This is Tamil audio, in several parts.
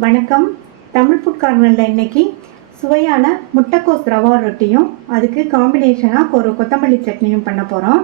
வணக்கம். தமிழ் ஃபுட் கார்னரில் இன்னைக்கு சுவையான முட்டைக்கோஸ் ரவா ரொட்டியும் அதுக்கு காம்பினேஷனாக ஒரு கொத்தமல்லி சட்னியும் பண்ண போகிறோம்.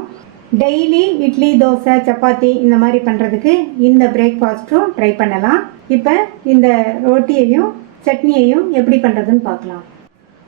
டெய்லி இட்லி, தோசை, சப்பாத்தி இந்த மாதிரி பண்ணுறதுக்கு இந்த பிரேக்ஃபாஸ்ட்டும் ட்ரை பண்ணலாம். இப்போ இந்த ரொட்டியையும் சட்னியையும் எப்படி பண்ணுறதுன்னு பார்க்கலாம்.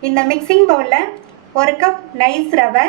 இந்த மிக்சிங் பவுலில் 1 கப் நைஸ் ரவை,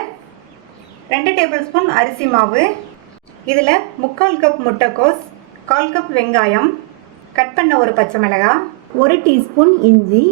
2 டேபிள் ஸ்பூன் அரிசி மாவு, இதில் 3/4 கப் முட்டைக்கோஸ், 1/4 கப் வெங்காயம், கட் பண்ண ஒரு பச்சை மிளகாய், 1 டீஸ்பூன் இஞ்சி,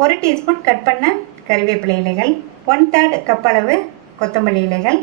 1 டீஸ்பூன் கட் பண்ண கறிவேப்பிலை இலைகள், 1/3 கப் அளவு கொத்தமல்லி இலைகள்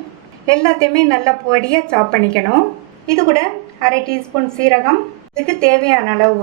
எல்லாத்தையுமே நல்லா பொடியாக சாப் பண்ணிக்கணும். இது கூட 1/2 டீஸ்பூன் சீரகம், இதுக்கு தேவையான அளவு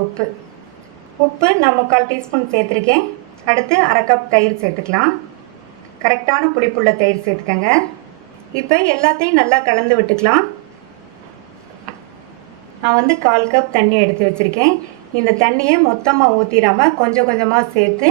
உப்பு நான் 3/4 டீஸ்பூன் சேர்த்துருக்கேன். அடுத்து 1/2 கப் தயிர் சேர்த்துக்கலாம். கரெக்டான புளிப்புள்ள தயிர் சேர்த்துக்கங்க. இப்போ எல்லாத்தையும் நல்லா கலந்து விட்டுக்கலாம். நான் 1/4 கப் தண்ணி எடுத்து வச்சுருக்கேன். இந்த தண்ணியை மொத்தமாக ஊற்றிடாமல் கொஞ்சம் கொஞ்சமாக சேர்த்து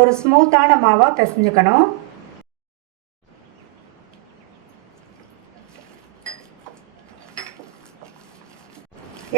ஒரு ஸ்மூத்தான மாவாக பிசைஞ்சுக்கணும்.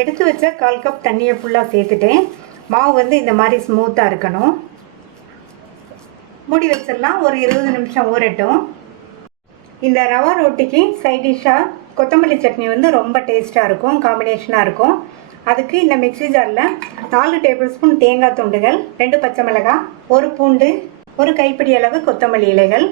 எடுத்து வச்ச 1/4 கப் தண்ணியை ஃபுல்லாக சேர்த்துட்டேன். மாவு இந்த மாதிரி ஸ்மூத்தாக இருக்கணும். மூடி வச்சிடலாம். ஒரு 20 நிமிஷம் ஊறட்டும். இந்த ரவா ரொட்டிக்கு சைட் டிஷ்ஷாக கொத்தமல்லி சட்னி ரொம்ப டேஸ்ட்டாக இருக்கும், காம்பினேஷனாக இருக்கும். அதுக்கு இந்த மிக்ஸி ஜாரில் 4 டேபிள் ஸ்பூன் தேங்காய் துண்டுகள், 2 பச்சை மிளகாய், 1 பூண்டு, 1 கைப்பிடி அளவு கொத்தமல்லி இலைகள்,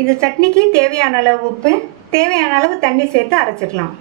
இந்த சட்னிக்கு தேவையான அளவு உப்பு, தேவையான அளவு தண்ணி சேர்த்து அரைச்சிக்கலாம்.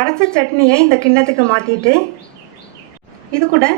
அரைச்ச சட்னியை இந்த கிண்ணத்துக்கு மாற்றிட்டு இது கூட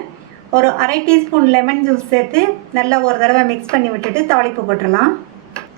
ஒரு 1/2 டீஸ்பூன் லெமன் ஜூஸ் சேர்த்து நல்லா ஒரு தடவை மிக்ஸ் பண்ணி விட்டுட்டு தாளிப்பு போட்டுடலாம்.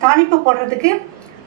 தாளிப்பு போடுறதுக்கு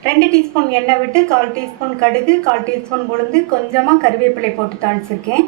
2 டீஸ்பூன் எண்ணெய் விட்டு 1/4 டீஸ்பூன் கடுகு, 1/4 டீஸ்பூன் உளுந்து, கொஞ்சமாக கறிவேப்பிலை போட்டு தாளிச்சிருக்கேன்.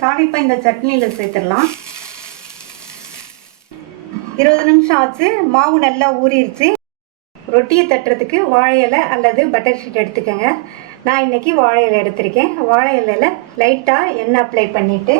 தாளிப்பை இந்த சட்னியில் சேர்த்துடலாம். 20 நிமிஷம் ஆச்சு. மாவு நல்லா ஊறிடுச்சு. ரொட்டியை தட்டுறதுக்கு வாழை இலை அல்லது பட்டர் ஷீட் எடுத்துக்கோங்க. நான் இன்னைக்கு வாழை இலை எடுத்திருக்கேன். வாழை இலையில் லைட்டாக எண்ணெய் அப்ளை பண்ணிவிட்டு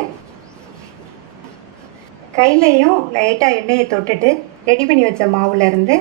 கையிலையும் லைட்டாக எண்ணெயை தொட்டுட்டு ரெடி பண்ணி வச்ச மாவுலேருந்து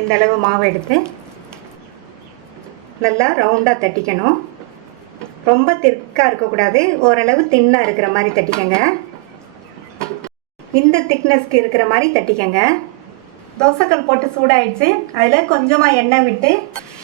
இந்த அளவு மாவு எடுத்து நல்லா ரவுண்டாக தட்டிக்கணும். ரொம்ப திக்காக இருக்கக்கூடாது, ஓரளவு தின்னாக இருக்கிற மாதிரி தட்டிக்கங்க. இந்த திக்னஸ்க்கு இருக்கிற மாதிரி தட்டிக்கங்க. தோசைக்கல் போட்டு சூடாயிடுச்சு. அதில் கொஞ்சமாக எண்ணெய் விட்டு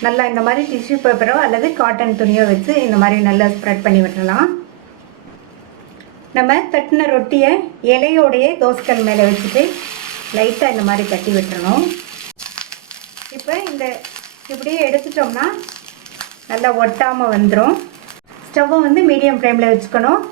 நல்லா இந்த மாதிரி டிஷ்யூ பேப்பரோ அல்லது காட்டன் துணியோ வச்சு இந்த மாதிரி நல்லா ஸ்ப்ரெட் பண்ணி விட்டுடலாம். நம்ம தட்டின ரொட்டியை இலையோடையே தோசைக்கல் மேலே வச்சுட்டு லைட்டாக இந்த மாதிரி தட்டி விட்டுறணும். இப்போ இந்த இப்படியே எடுத்துட்டோம்னா நல்லா ஒட்டாமல் வந்துடும். ஸ்டவ்வை மீடியம் ஃப்ளேமில் வச்சுக்கணும்.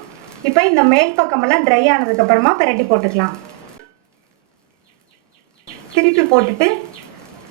இப்போ இந்த மேல் பக்கமெல்லாம் ட்ரை ஆனதுக்கப்புறமா பிரட்டி போட்டுக்கலாம். திருப்பி போட்டுட்டு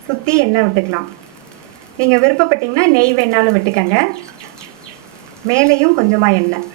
சுற்றி எண்ணெய் விட்டுக்கலாம். நீங்கள் விருப்பப்பட்டீங்கன்னா நெய் வேணாலும் விட்டுக்கங்க. மேலேயும் கொஞ்சமாக எண்ணெய்.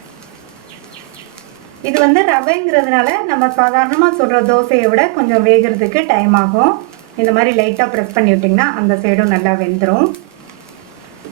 இது ரவைங்கிறதுனால நம்ம சாதாரணமாக சுடுற தோசையை விட கொஞ்சம் வேகிறதுக்கு டைம் ஆகும். இந்த மாதிரி லைட்டாக ப்ரெஸ் பண்ணி விட்டிங்கன்னா அந்த சைடும் நல்லா வெந்துடும்.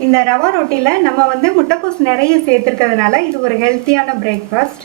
இந்த ரவா ரொட்டியில் நம்ம முட்டைக்கோஸ் நிறைய சேர்த்துருக்கிறதுனால இது ஒரு ஹெல்த்தியான பிரேக்ஃபாஸ்ட்.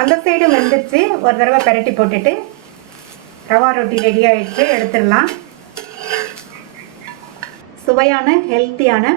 அந்த சைடு வெந்துருச்சு. ஒரு தடவை பிரட்டி போட்டுட்டு ரவா ரொட்டி ரெடி ஆகிடுச்சு, எடுத்துடலாம். சுவையான ஹெல்த்தியான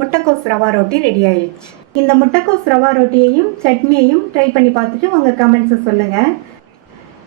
முட்டைக்கோஸ் ரவா ரொட்டி ரெடி ஆகிடுச்சு. இந்த முட்டைக்கோஸ் ரவா ரொட்டியையும் சட்னியையும் ட்ரை பண்ணி பார்த்துட்டு உங்கள் கமெண்ட்ஸை சொல்லுங்கள்.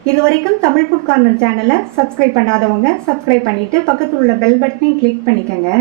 இது வரைக்கும் தமிழ் ஃபுட் கார்னர் சேனலை சப்ஸ்கிரைப் பண்ணாதவங்க சப்ஸ்கிரைப் பண்ணிவிட்டு பக்கத்தில் உள்ள பெல் பட்டனையும் கிளிக் பண்ணிக்கோங்க.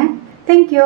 Thank you.